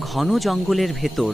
ঘন জঙ্গলের ভেতর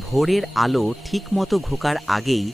ভোরের আলো ঠিকমতো ঘোকার আগেই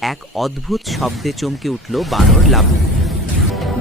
এক অদ্ভুত শব্দে চমকে উঠল বানর লাবু।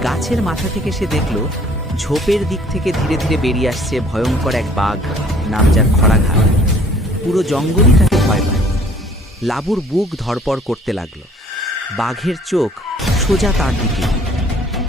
গাছের মাথা থেকে সে দেখল ঝোপের দিক থেকে ধীরে ধীরে বেরিয়ে আসছে ভয়ঙ্কর এক বাঘ, নাম যার খড়াঘাট। পুরো জঙ্গলই তাকে ভয় পায়। লাবুর বুক ধড়পড় করতে লাগলো। বাঘের চোখ সোজা তার দিকে।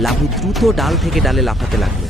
লাবু দ্রুত ডাল থেকে ডালে লাফাতে লাগলো,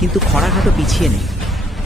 কিন্তু খড়াঘাটও পিছিয়ে নেই,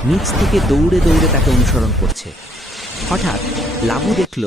নিচ থেকে দৌড়ে দৌড়ে তাকে অনুসরণ করছে। হঠাৎ লাবু দেখল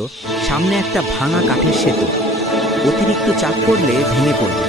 সামনে একটা ভাঙা কাঠের সেতু। অতিরিক্ত চাপ পড়লে ভেঙে পড়বে,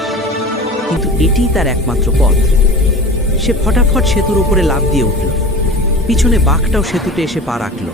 কিন্তু এটিই তার একমাত্র পথ। সে ফটাফট সেতুর উপরে লাফ দিয়ে উঠল। পিছনে বাঘটাও সেতুতে এসে পা রাখল।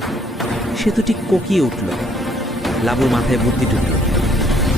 সেতুটি কোকিয়ে উঠল। লাবুর মাথায় বুদ্ধি ঢুকল।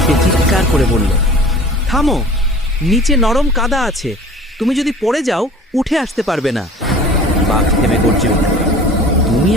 সে চিৎকার করে বলল, থামো, নিচে নরম কাদা আছে, তুমি যদি পড়ে যাও উঠে আসতে পারবে না। বাঘ থেমে গর্জে উঠল, তুমি